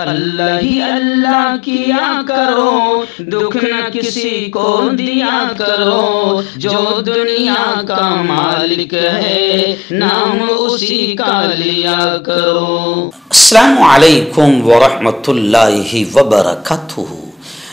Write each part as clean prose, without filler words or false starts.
अल्लाह ही अल्लाह किया करो, दुख न किसी को दिया करो, जो दुनिया का मालिक है नाम उसी का लिया करो। अस्सलामु अलैकुम वरहमतुल्लाहि वबरकातुहू।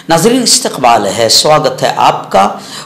नाज़रीन, इस्तक़बाल है, स्वागत है आपका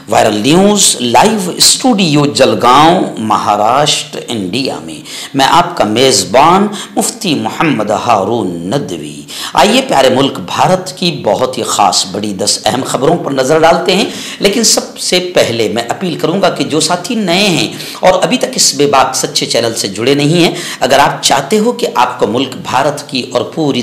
viral news live studio Jalgaon, Maharashtra, India में। मैं आपका मेज़बान मुफ्ती मोहम्मद हारून नदवी। आइए प्यारे मुल्क भारत की बहुत ही ख़ास बड़ी 10 अहम खबरों पर नज़र डालते हैं। लेकिन सबसे पहले मैं अपील करूँगा कि जो साथी नए हैं और अभी तक इस बेबाक सच्चे चैनल से जुड़े नहीं हैं, अगर आप चाहते हो कि आपको मुल्क भारत की और पूरी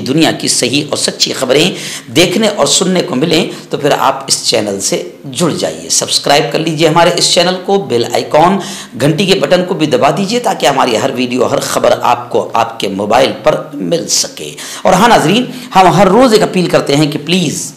दुनिया की सही और सच्ची खबरें देखने और सुनने को मिलें, तो फिर आप इस चैनल से जुड़ जाइए। सब्सक्राइब कर लीजिए हमारे इस चैनल को, बेल आइकॉन घंटी के बटन को भी दबा दीजिए ताकि हमारी हर वीडियो हर खबर आपको आपके मोबाइल पर मिल सके। और हाँ नाजरीन, हम हर रोज़ एक अपील करते हैं कि प्लीज़,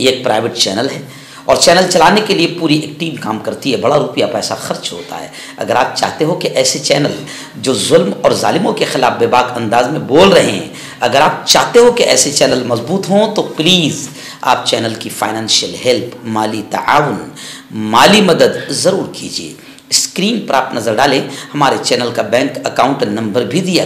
ये एक प्राइवेट चैनल है और चैनल चलाने के लिए पूरी एक टीम काम करती है, बड़ा रुपया पैसा खर्च होता है। अगर आप चाहते हो कि ऐसे चैनल जो जुल्म और जालिमों के खिलाफ बेबाक अंदाज में बोल रहे हैं, अगर आप चाहते हो कि ऐसे चैनल मजबूत हों, तो प्लीज़ आप चैनल की फाइनेंशियल हेल्प, माली ताउन, माली मदद ज़रूर कीजिए। स्क्रीन पर आप नज़र डालें, हमारे चैनल का बैंक अकाउंट नंबर भी दिया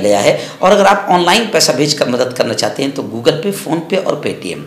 गया है। और अगर आप ऑनलाइन पैसा भेजकर मदद करना चाहते हैं तो गूगल पे, फ़ोन पे और पेटीएम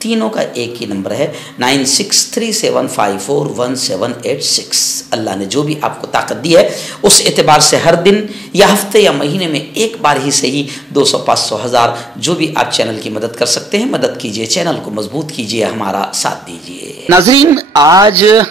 तीनों का एक ही नंबर है 9637541786। अल्लाह ने जो भी आपको ताकत दी है उस एतबार से हर दिन या हफ्ते या महीने में एक बार ही सही 200, 500, 1000 जो भी आप चैनल की मदद कर सकते हैं, मदद कीजिए, चैनल को मजबूत कीजिए, हमारा साथ दीजिए। नाजरीन, आज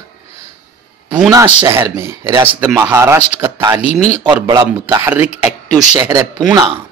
पूना शहर में, रियासत महाराष्ट्र का तालीमी और बड़ा मुतहर्रिक एक्टिव शहर है पूना।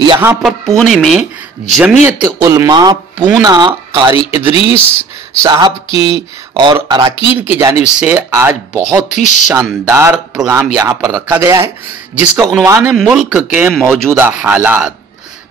यहाँ पर पुणे में जमीयत उलमा पूना कारी इदरीस साहब की और अरकान की जानिब से आज बहुत ही शानदार प्रोग्राम यहाँ पर रखा गया है, जिसका उन्वान है मुल्क के मौजूदा हालात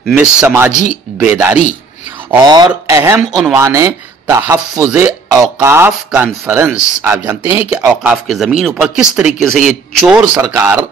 में समाजी बेदारी, और अहम उन्वान है तहफ़्फ़ुज़ औक़ाफ़ कॉन्फ्रेंस। आप जानते हैं कि औक़ाफ़ के ज़मीन पर किस तरीके से ये चोर सरकार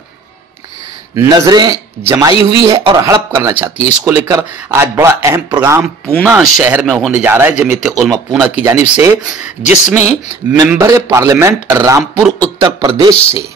नजरें जमाई हुई है और हड़प करना चाहती है। इसको लेकर आज बड़ा अहम प्रोग्राम पूना शहर में होने जा रहा है जमीयत उलमा पूना की जानिब से, जिसमें मेंबर पार्लियामेंट रामपुर उत्तर प्रदेश से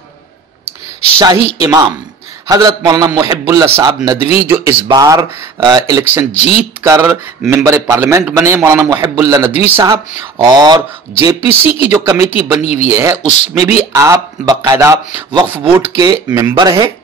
शाही इमाम हजरत मौलाना मुहिब्बुल्लाह साहब नदवी, जो इस बार इलेक्शन जीत कर मेंबर पार्लियामेंट बने, मौलाना मुहिब्बुल्लाह नदवी साहब, और जेपीसी की जो कमेटी बनी हुई है उसमें भी आप बाकायदा वक्फ बोर्ड के मेंबर है।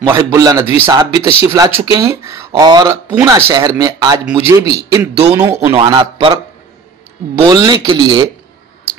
मुहिब्बुल्लाह नदवी साहब भी तशरीफ ला चुके हैं और पूना शहर में आज मुझे भी इन दोनों उन्वानात पर बोलने के लिए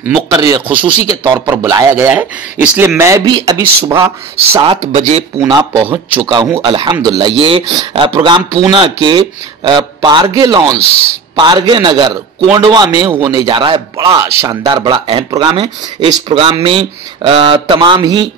मुकर्रर खुसूसी के तौर पर बुलाया गया है। इसलिए मैं भी अभी सुबह 7 बजे पूना पहुंच चुका हूं अल्हम्दुलिल्लाह। ये प्रोग्राम पूना के पारगे लॉन्स, पारगे नगर, कोंडवा में होने जा रहा है। बड़ा शानदार, बड़ा अहम प्रोग्राम है। इस प्रोग्राम में तमाम ही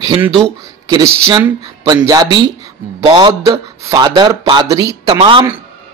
हिंदू, क्रिश्चियन, पंजाबी, बौद्ध, फादर, पादरी, तमाम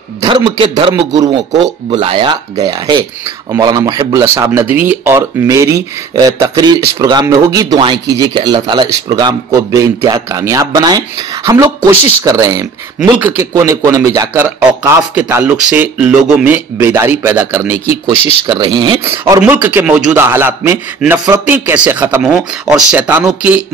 धर्म के धर्म गुरुओं को बुलाया गया है। और मौलाना मुहिब्बुल्लाह साहब नदवी और मेरी तकरीर इस प्रोग्राम में होगी। दुआएं कीजिए कि अल्लाह ताला इस प्रोग्राम को बेइंतहा कामयाब बनाए। हम लोग कोशिश कर रहे हैं मुल्क के कोने कोने में जाकर औकाफ के ताल्लुक से लोगों में बेदारी पैदा करने की कोशिश कर रहे हैं, और मुल्क के मौजूदा हालात में नफरतें कैसे ख़त्म हो और शैतानों के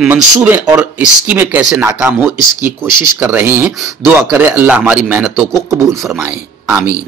मंसूबे और स्कीमें कैसे नाकाम हो, इसकी कोशिश कर रहे हैं। दुआ करें अल्लाह हमारी मेहनतों को कबूल फरमाए, आमीन।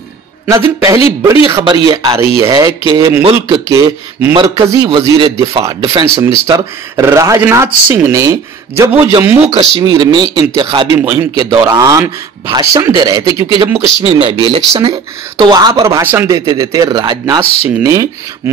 नाज़रीन, पहली बड़ी खबर यह आ रही है कि मुल्क के मरकजी वजीर दिफा, डिफेंस मिनिस्टर राजनाथ सिंह ने, जब वो जम्मू कश्मीर में इंतखाबी मुहिम के दौरान भाषण दे रहे थे, क्योंकि जम्मू कश्मीर में अभी इलेक्शन है, तो वहां पर भाषण देते देते राजनाथ सिंह ने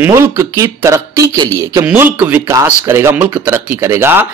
मुल्क की तरक्की के लिए, कि मुल्क विकास करेगा, मुल्क तरक्की करेगा,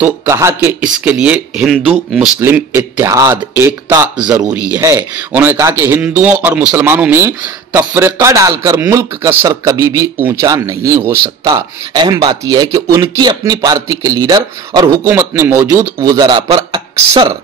तो कहा कि इसके लिए हिंदू मुस्लिम इत्तेहाद, एकता जरूरी है। उन्होंने कहा कि हिंदुओं और मुसलमानों में तफरीका डालकर मुल्क का सर कभी भी ऊंचा नहीं हो सकता। अहम बात यह है कि उनकी अपनी पार्टी के लीडर और हुकूमत में मौजूद वज़रा पर अक्सर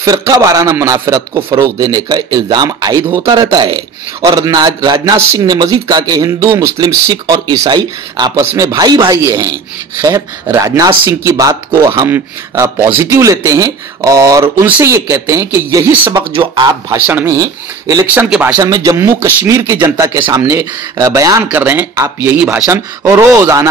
फिरका वाराना मुनाफरत को फरोग देने का इल्जाम आयद होता रहता है। और राजनाथ सिंह ने मजीद कहा कि हिंदू, मुस्लिम, सिख और ईसाई आपस में भाई भाई हैं। खैर, राजनाथ सिंह की बात को हम पॉजिटिव लेते हैं और उनसे ये कहते हैं कि यही सबक जो आप भाषण में, इलेक्शन के भाषण में जम्मू कश्मीर की जनता के सामने बयान कर रहे हैं, आप यही भाषण रोजाना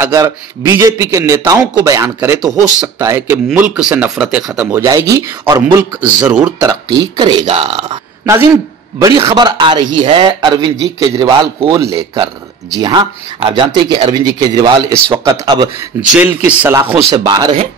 अगर बीजेपी के नेताओं को बयान करें तो हो सकता है कि मुल्क से नफरतें खत्म हो जाएगी और मुल्क जरूर तरक्की करेगा। नाज़रीन, बड़ी खबर आ रही है अरविंद जी केजरीवाल को लेकर। जी हां, आप जानते हैं कि अरविंद जी केजरीवाल इस वक्त अब जेल की सलाखों से बाहर है।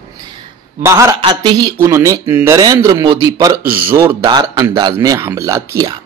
बाहर आते ही उन्होंने नरेंद्र मोदी पर जोरदार अंदाज में हमला किया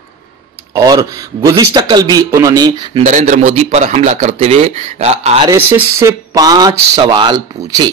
और गुज़िश्ता कल भी उन्होंने नरेंद्र मोदी पर हमला करते हुए आरएसएस से 5 सवाल पूछे।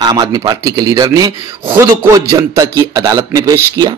आम आदमी पार्टी के लीडर ने खुद को जनता की अदालत में पेश किया।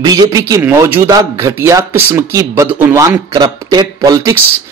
बीजेपी की मौजूदा घटिया किस्म की बदउनवान करप्टेड पॉलिटिक्स,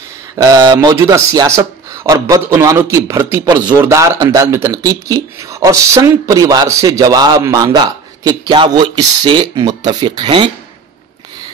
मौजूदा सियासत और बदउनवानों की भर्ती पर जोरदार अंदाज में तनकीद की और संघ परिवार से जवाब मांगा कि क्या वो इससे मुत्तफिक हैं।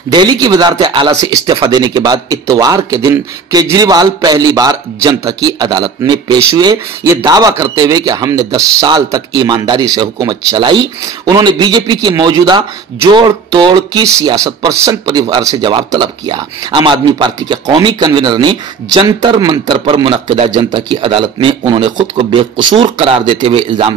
दिल्ली की वजारत आला से इस्तीफा देने के बाद इतवार के दिन केजरीवाल पहली बार जनता की अदालत में पेश हुए, ये दावा करते हुए कि हमने 10 साल तक ईमानदारी से हुकूमत चलाई। उन्होंने बीजेपी की मौजूदा जोड़ तोड़ की सियासत पर संघ परिवार से जवाब तलब किया। आम आदमी पार्टी के कौमी कन्वीनर ने जंतर मंतर पर मुनक्किदा जनता की अदालत में उन्होंने खुद को बेकसूर करार देते हुए इल्जाम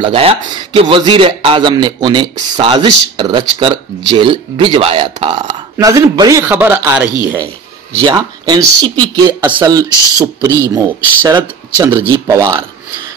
लगाया कि वजीर आजम ने उन्हें साजिश रचकर जेल भिजवाया था। नाज़रीन, बड़ी खबर आ रही है। जहां एनसीपी के असल सुप्रीमो शरद चंद्र जी पवार,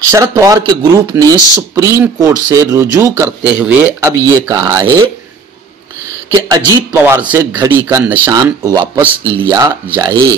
शरद पवार के ग्रुप ने सुप्रीम कोर्ट से रुजू करते हुए अब यह कहा है कि अजीत पवार से घड़ी का निशान वापस लिया जाए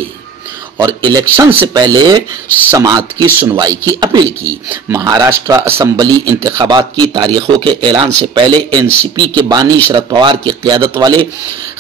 और इलेक्शन से पहले समाअत की सुनवाई की अपील की। महाराष्ट्र असेंबली इंतखाबात की तारीखों के ऐलान से पहले एनसीपी के बानी शरद पवार की क़ियादत वाले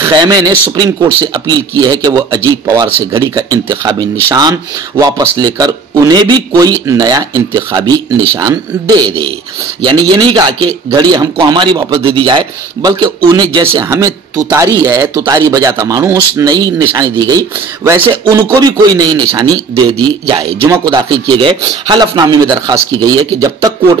खैमे ने सुप्रीम कोर्ट से अपील की है कि वो अजीत पवार से घड़ी का इंतखाबी निशान वापस लेकर उन्हें भी कोई नया इंतखाबी निशान दे दे। यानी ये नहीं कहा कि घड़ी हमको हमारी वापस दे दी जाए, बल्कि उन्हें जैसे हमें तुतारी है, तुतारी बजाता मानूस नई निशानी दी गई, वैसे उनको भी कोई नई निशानी दे दी जाए। जुमा को दाखिल किए गए हलफनामे में दरखास्त की गई है कि जब तक कोर्ट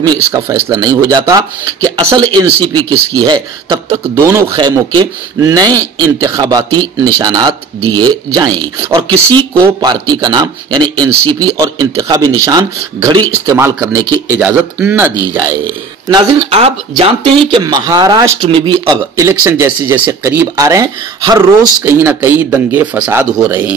में इसका फैसला नहीं हो जाता कि असल एनसीपी किसकी है, तब तक दोनों खैमों के नए इंतखाबाती निशानात दिए जाएं और किसी को पार्टी का नाम यानी एनसीपी और इंतखाबी निशान घड़ी इस्तेमाल करने की इजाजत न दी जाए। नाज़रीन, आप जानते हैं कि महाराष्ट्र में भी अब इलेक्शन जैसे जैसे करीब आ रहे हैं, हर रोज कहीं ना कहीं दंगे फसाद हो रहे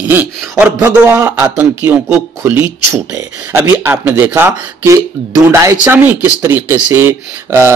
हैं और भगवा आतंकियों को खुली छूट है। अभी आपने देखा कि डोंडाइचा में किस तरीके से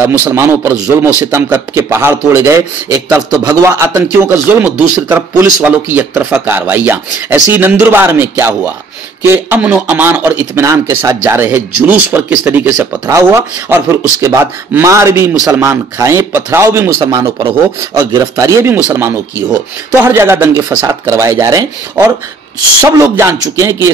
मुसलमानों पर जुल्म सितम के पहाड़ तोड़े गए। एक तरफ तो भगवा आतंकियों का जुल्म, दूसरी तरफ पुलिस वालों की एकतरफा कार्रवाइयां। ऐसे ही नंदुरबार में क्या हुआ कि अमन व अमान और इत्मीनान के साथ जा रहे जुलूस पर किस तरीके से पथराव हुआ और फिर उसके बाद मार भी मुसलमान खाएं, पथराव भी मुसलमानों पर हो और गिरफ्तारियां भी मुसलमानों की हो। तो हर जगह दंगे फसाद करवाए जा रहे हैं और सब लोग जान चुके हैं कि यह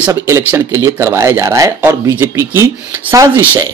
सब इलेक्शन के लिए करवाया जा रहा है और बीजेपी की साजिश है।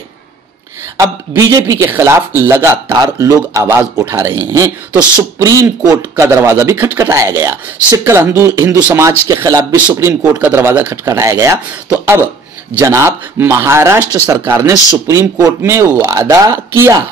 अब बीजेपी के खिलाफ लगातार लोग आवाज उठा रहे हैं तो सुप्रीम कोर्ट का दरवाजा भी खटखटाया गया। सिक्कल हिंदू समाज के खिलाफ भी सुप्रीम कोर्ट का दरवाजा खटखटाया गया। तो अब जनाब महाराष्ट्र सरकार ने सुप्रीम कोर्ट में वादा किया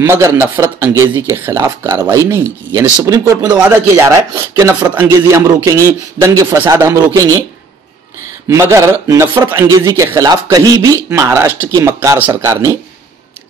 मगर नफरत अंगेजी के खिलाफ कार्रवाई नहीं की। यानी सुप्रीम कोर्ट में तो वादा किया जा रहा है कि नफरत अंगेजी हम रोकेंगे, दंगे फसाद हम रोकेंगे, मगर नफरत अंगेजी के खिलाफ कहीं भी महाराष्ट्र की मक्कार सरकार ने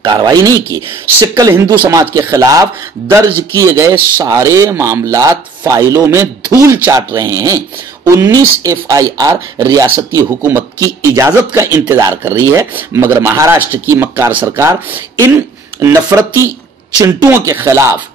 कार्रवाई नहीं की। सिक्कल हिंदू समाज के खिलाफ दर्ज किए गए सारे मामलात फाइलों में धूल चाट रहे हैं। 19 FIR रियासती हुकूमत की इजाजत का इंतजार कर रही है, मगर महाराष्ट्र की मक्कार सरकार इन नफरती चिंटुओं के खिलाफ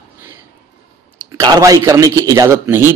कार्रवाई करने की इजाजत नहीं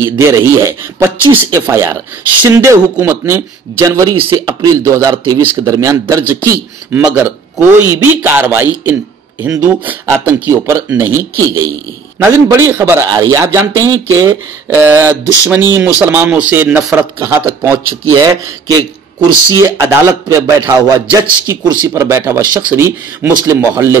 दे रही है। 25 FIR शिंदे हुकूमत ने जनवरी से अप्रैल 2023 के दरमियान दर्ज की, मगर कोई भी कार्रवाई इन हिंदू आतंकियों पर नहीं की गई। नाज़रीन, बड़ी खबर आ रही है। आप जानते हैं कि दुश्मनी मुसलमानों से नफरत कहां तक पहुंच चुकी है कि कुर्सी अदालत पर बैठा हुआ, जज की कुर्सी पर बैठा हुआ शख्स भी मुस्लिम मोहल्ले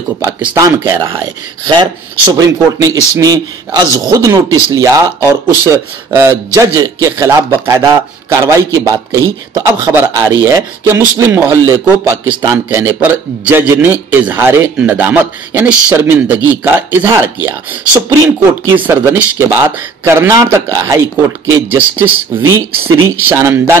को पाकिस्तान कह रहा है। खैर, सुप्रीम कोर्ट ने इसमें अज खुद नोटिस लिया और उस जज के खिलाफ बाकायदा कार्रवाई की बात कही। तो अब खबर आ रही है कि मुस्लिम मोहल्ले को पाकिस्तान कहने पर जज ने इजहार नदामत यानी शर्मिंदगी का इजहार किया। सुप्रीम कोर्ट की सरजनिश के बाद कर्नाटक हाई कोर्ट के जस्टिस वी श्री शानंदा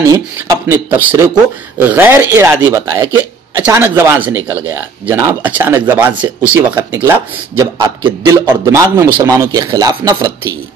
ने अपने तबसरे को गैर इरादी बताया कि अचानक जबान से निकल गया। जनाब, अचानक जबान से उसी वक्त निकला जब आपके दिल और दिमाग में मुसलमानों के खिलाफ नफरत थी।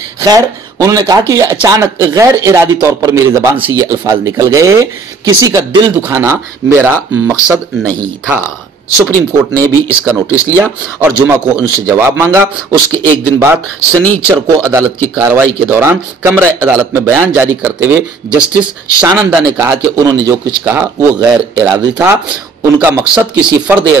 खैर, उन्होंने कहा कि यह अचानक गैर इरादी तौर पर मेरी जबान से ये अल्फाज निकल गए, किसी का दिल दुखाना मेरा मकसद नहीं था। सुप्रीम कोर्ट ने भी इसका नोटिस लिया और जुमा को उनसे जवाब मांगा। उसके एक दिन बाद शनिचर को अदालत की कार्रवाई के दौरान कमरा अदालत में बयान जारी करते हुए जस्टिस शानंदा ने कहा कि उन्होंने जो कुछ कहा वो गैर इरादी था। उनका मकसद किसी फर्द या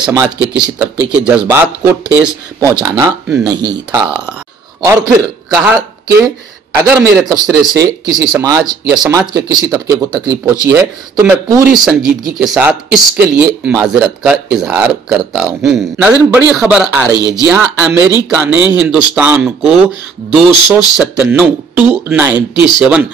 समाज के किसी तबके के जज्बात को ठेस पहुंचाना नहीं था। और फिर कहा कि अगर मेरे तबसरे से किसी समाज या समाज के किसी तबके को तकलीफ पहुंची है तो मैं पूरी संजीदगी के साथ इसके लिए माजरत का इजहार करता हूं। नाज़रीन, बड़ी खबर आ रही है। जी हां, अमेरिका ने हिंदुस्तान को 297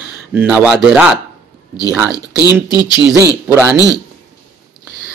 नवादिरात, जी हां, कीमती चीजें पुरानी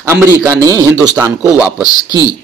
अमेरिका ने हिंदुस्तान को वापस की।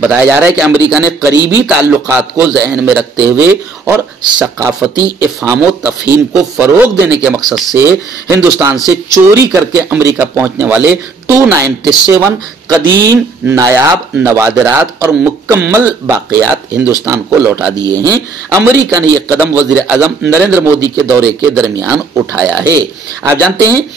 बताया जा रहा है कि अमेरिका ने करीबी ताल्लुकात को जहन में रखते हुए और सकाफती इफ़हाम तफ़हीम को फ़रोग देने के मकसद से हिंदुस्तान से चोरी करके अमेरिका पहुंचने वाले 297 कदीम नायाब नवादिरात और मुकम्मल बाक़ियात हिंदुस्तान को लौटा दिए हैं। अमेरिका ने यह कदम वज़ीर आज़म नरेंद्र मोदी के दौरे के दरमियान उठाया है। आप जानते हैं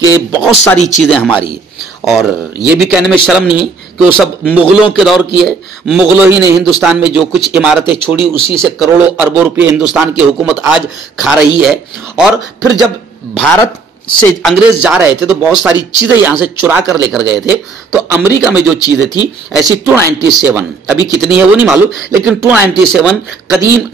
कि बहुत सारी चीज़ें हमारी, और ये भी कहने में शर्म नहीं है कि वो सब मुगलों के दौर की है। मुगलों ही ने हिंदुस्तान में जो कुछ इमारतें छोड़ी उसी से करोड़ों अरबों रुपये हिंदुस्तान की हुकूमत आज खा रही है। और फिर जब भारत से अंग्रेज जा रहे थे तो बहुत सारी चीजें यहां से चुरा कर लेकर गए थे। तो अमेरिका में जो चीजें थी ऐसी 297, अभी कितनी है वो नहीं मालूम, लेकिन 297 कदीम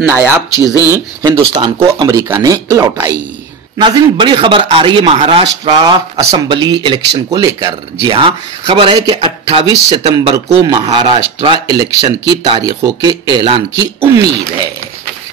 नायाब चीजें हिंदुस्तान को अमेरिका ने लौटाई। नाज़रीन, बड़ी खबर आ रही है महाराष्ट्र असेंबली इलेक्शन को लेकर। जी हां, खबर है कि 28 सितंबर को महाराष्ट्र इलेक्शन की तारीखों के ऐलान की उम्मीद है।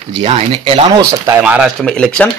जी हां, इन्हें ऐलान हो सकता है, महाराष्ट्र में इलेक्शन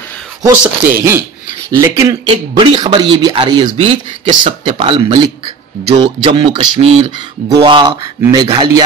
हो सकते हैं। लेकिन एक बड़ी खबर यह भी आ रही है इस बीच कि सत्यपाल मलिक जो जम्मू कश्मीर, गोवा, मेघालय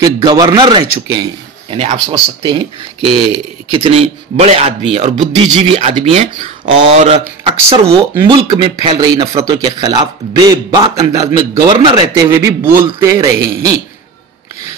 के गवर्नर रह चुके हैं, यानी आप समझ सकते हैं कि कितने बड़े आदमी हैं और बुद्धिजीवी आदमी हैं, और अक्सर वो मुल्क में फैल रही नफरतों के खिलाफ बेबाक अंदाज में गवर्नर रहते हुए भी बोलते रहे हैं।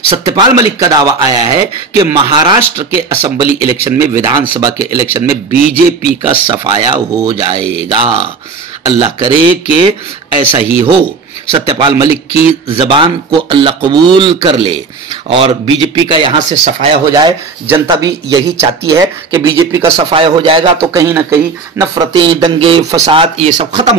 सत्यपाल मलिक का दावा आया है कि महाराष्ट्र के असेंबली इलेक्शन में, विधानसभा के इलेक्शन में बीजेपी का सफाया हो जाएगा। अल्लाह करे कि ऐसा ही हो। सत्यपाल मलिक की जबान को अल्लाह कबूल कर ले और बीजेपी का यहां से सफाया हो जाए। जनता भी यही चाहती है कि बीजेपी का सफाया हो जाएगा तो कहीं ना कहीं नफरतें, दंगे, फसाद ये सब खत्म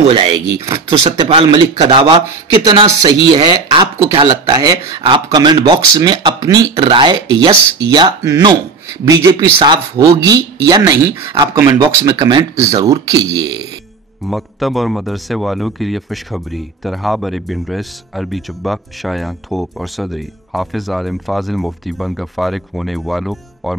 हो जाएगी। तो सत्यपाल मलिक का दावा कितना सही है, आपको क्या लगता है? आप कमेंट बॉक्स में अपनी राय यस या नो, बीजेपी साफ होगी या नहीं, आप कमेंट बॉक्स में कमेंट जरूर कीजिए। मकतब और मदरसे वालों के लिए खुशखबरी। तरहाब अरेबियन ड्रेस, अरबी जुब्बा, शायान थोप और सदरी हाफिज आलिम फाजिल मुफ्ती बनकर फारिग होने वालों और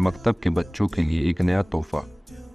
मकतब के बच्चों के लिए एक नया तोहफा।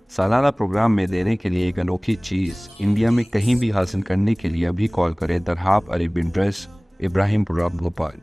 सालाना प्रोग्राम में देने के लिए एक अनोखी चीज़ इंडिया में कहीं भी हासिल करने के लिए अभी कॉल करें। तरहाब अरेबियन ड्रेस, इब्राहिमपुरा, भोपाल।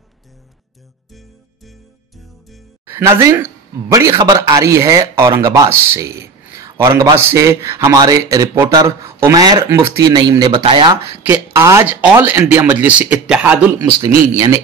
नाज़रीन, बड़ी खबर आ रही है औरंगाबाद से। औरंगाबाद से हमारे रिपोर्टर उमैर मुफ्ती नईम ने बताया कि आज ऑल इंडिया मजलिस इत्तेहादुल मुस्लिमीन यानी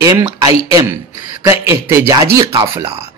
MIM का एहतजाजी काफिला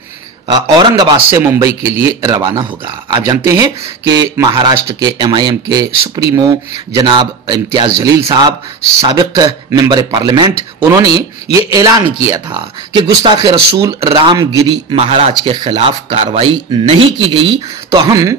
औरंगाबाद से मुंबई के लिए रवाना होगा। आप जानते हैं कि महाराष्ट्र के MIM के सुप्रीमो जनाब इम्तियाज जलील साहब, साबिक मेंबर पार्लियामेंट, उन्होंने ये ऐलान किया था कि गुस्ताख रसूल रामगिरी महाराज के खिलाफ कार्रवाई नहीं की गई तो हम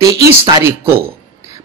23 तारीख को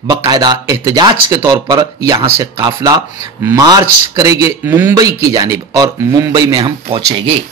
बाकायदा एहतजाज के तौर पर यहां से काफिला मार्च करेंगे मुंबई की जानिब और मुंबई में हम पहुंचेंगे।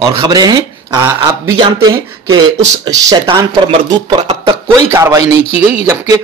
और खबरें हैं, आप भी जानते हैं कि उस शैतान पर, मरदूत पर अब तक कोई कार्रवाई नहीं की गई, जबकि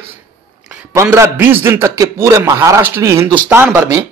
15-20 दिन तक के पूरे महाराष्ट्र नहीं हिंदुस्तान भर में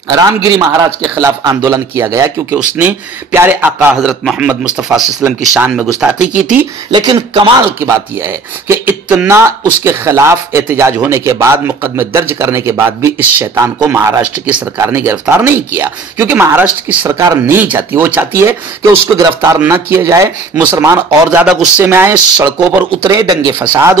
रामगिरी महाराज के खिलाफ आंदोलन किया गया, क्योंकि उसने प्यारे आका हजरत मोहम्मद मुस्तफ़ा सल्लल्लाहु अलैहि वसल्लम की शान में गुस्ताखी की थी। लेकिन कमाल की बात यह है कि इतना उसके खिलाफ एहतजाज होने के बाद, मुकदमे दर्ज करने के बाद भी इस शैतान को महाराष्ट्र की सरकार ने गिरफ्तार नहीं किया, क्योंकि महाराष्ट्र की सरकार नहीं चाहती, वो चाहती है कि उसको गिरफ्तार न किया जाए, मुसलमान और ज्यादा गुस्से में आए, सड़कों पर उतरे, दंगे फसाद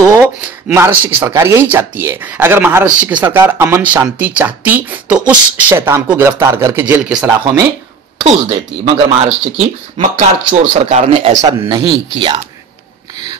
हो। महाराष्ट्र की सरकार यही चाहती है। अगर महाराष्ट्र की सरकार अमन शांति चाहती तो उस शैतान को गिरफ्तार करके जेल के सलाखों में ठूस देती, मगर महाराष्ट्र की मक्कार चोर सरकार ने ऐसा नहीं किया।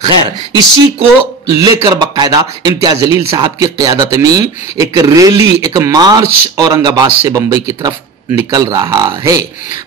खैर, इसी को लेकर बकायदा इम्तियाज जलील साहब की क़यादत में एक रैली, एक मार्च औरंगाबाद से बंबई की तरफ निकल रहा है।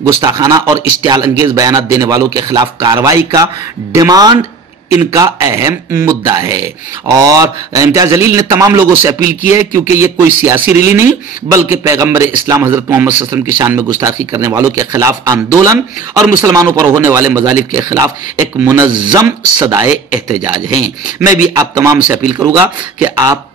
गुस्ताखाना और इश्तियाल अंगेज बयान देने वालों के खिलाफ कार्रवाई का डिमांड इनका अहम मुद्दा है। और इम्तियाज जलील ने तमाम लोगों से अपील की है, क्योंकि ये कोई सियासी रैली नहीं बल्कि पैगंबर इस्लाम हजरत मोहम्मद सल्लल्लाहु अलैहि वसल्लम की शान में गुस्ताखी करने वालों के खिलाफ आंदोलन और मुसलमानों पर होने वाले मजालिम के खिलाफ एक मुनज़्ज़म सदाए एहतजाज हैं। मैं भी आप तमाम से अपील करूंगा कि आप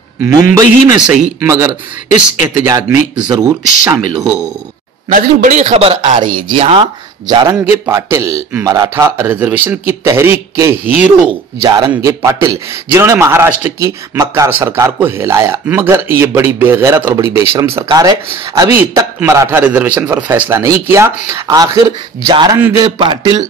मुंबई ही में सही मगर इस एहतजाज में जरूर शामिल हो। नाज़रीन, बड़ी खबर आ रही है। जी हाँ, जारंगे पाटिल, मराठा रिजर्वेशन की तहरीक के हीरो जारंगे पाटिल, जिन्होंने महाराष्ट्र की मक्कार सरकार को हिलाया, मगर ये बड़ी बेगैरत और बड़ी बेशरम सरकार है, अभी तक मराठा रिजर्वेशन पर फैसला नहीं किया। आखिर जारंगे पाटिल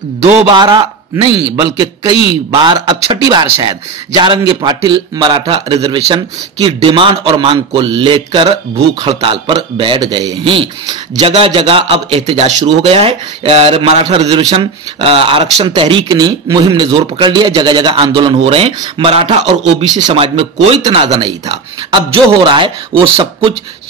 दोबारा नहीं बल्कि कई बार, अब छठी बार शायद, जारंगे पाटिल मराठा रिजर्वेशन की डिमांड और मांग को लेकर भूख हड़ताल पर बैठ गए हैं। जगह जगह अब एहतजाज शुरू हो गया है। मराठा रिजर्वेशन आरक्षण तहरीक ने, मुहिम ने जोर पकड़ लिया, जगह जगह आंदोलन हो रहे हैं। मराठा और ओबीसी समाज में कोई तनाजा नहीं था, अब जो हो रहा है वो सब कुछ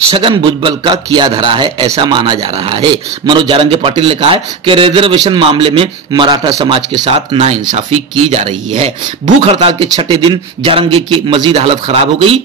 छगन भुजबल का किया धरा है, ऐसा माना जा रहा है। मनोज जारंगे पाटिल ने कहा है कि रिजर्वेशन मामले में मराठा समाज के साथ नाइंसाफी की जा रही है। भूख हड़ताल के छठे दिन जारंगे की मजीद हालत खराब हो गई।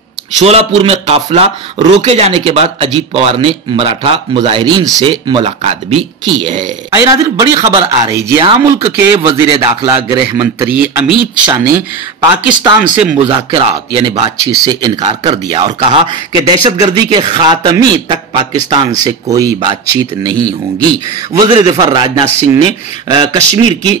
शोलापुर में काफिला रोके जाने के बाद अजीत पवार ने मराठा मुजाहिरीन से मुलाकात भी की है। आइए नाज़रीन, बड़ी खबर आ रही जी हाँ, मुल्क के वजीर दाखिला गृह मंत्री अमित शाह ने पाकिस्तान से मुज़ाकरात यानी बातचीत से इनकार कर दिया और कहा कि दहशतगर्दी के खात्मे तक पाकिस्तान से कोई बातचीत नहीं होगी। वज़ीर दिफा राजनाथ सिंह ने कश्मीर की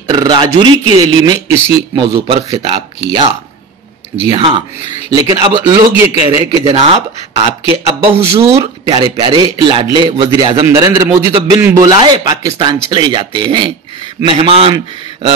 राजौरी की रैली में इसी मौजू पर खिताब किया। जी हाँ, लेकिन अब लोग ये कह रहे हैं कि जनाब आपके अब्बा हुजूर प्यारे प्यारे लाडले वजीर आजम नरेंद्र मोदी तो बिन बुलाए पाकिस्तान चले जाते हैं, मेहमान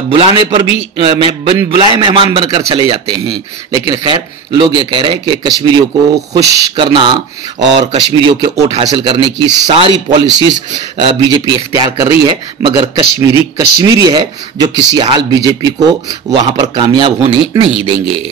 बुलाने पर भी बिन बुलाए मेहमान बनकर चले जाते हैं। लेकिन खैर, लोग ये कह रहे हैं कि कश्मीरियों को खुश करना और कश्मीरियों के वोट हासिल करने की सारी पॉलिसीज बीजेपी इख्तियार कर रही है, मगर कश्मीरी कश्मीरी है जो किसी हाल बीजेपी को वहां पर कामयाब होने नहीं देंगे।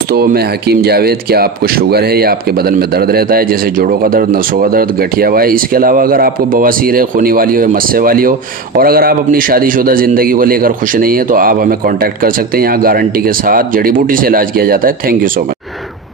तो मैं हकीम जावेद, क्या आपको शुगर है या आपके बदन में दर्द रहता है, जैसे जोड़ों का दर्द, नसों का दर्द, गठिया हुआ है? इसके अलावा अगर आपको बवासीर है, खूनी वाली हो या मस्से वाली हो, और अगर आप अपनी शादीशुदा ज़िंदगी को लेकर खुश नहीं है तो आप हमें कांटेक्ट कर सकते हैं। यहाँ गारंटी के साथ जड़ी बूटी से इलाज किया जाता है। Thank you so much.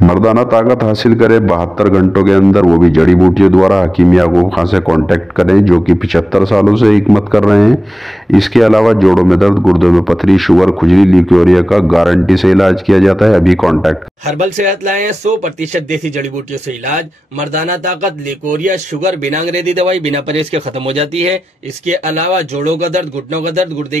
मर्दाना ताकत हासिल करें 72 घंटों के अंदर, वो भी जड़ी बूटियों द्वारा। हकीम याकूब खान से कांटेक्ट करें जो कि 75 सालों से हिकमत कर रहे हैं। इसके अलावा जोड़ों में दर्द, गुर्दों में पथरी, शुगर, खुजली, ल्यूकेरिया का गारंटी से इलाज किया जाता है। अभी कांटेक्ट। हर्बल सेहत लाए हैं 100% देसी जड़ी बूटियों से इलाज। मर्दाना ताकत, लिकोरिया, शुगर बिना अंग्रेजी दवाई, बिना परहेज के खत्म हो जाती है। इसके अलावा जोड़ों का दर्द, घुटनों का दर्द, गुर्दे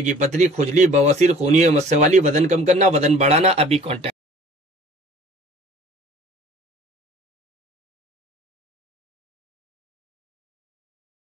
की पथरी, खुजली, बवासीर, खूनी मस्से वाली, वजन कम करना, वजन बढ़ाना, अभी कांटेक्ट।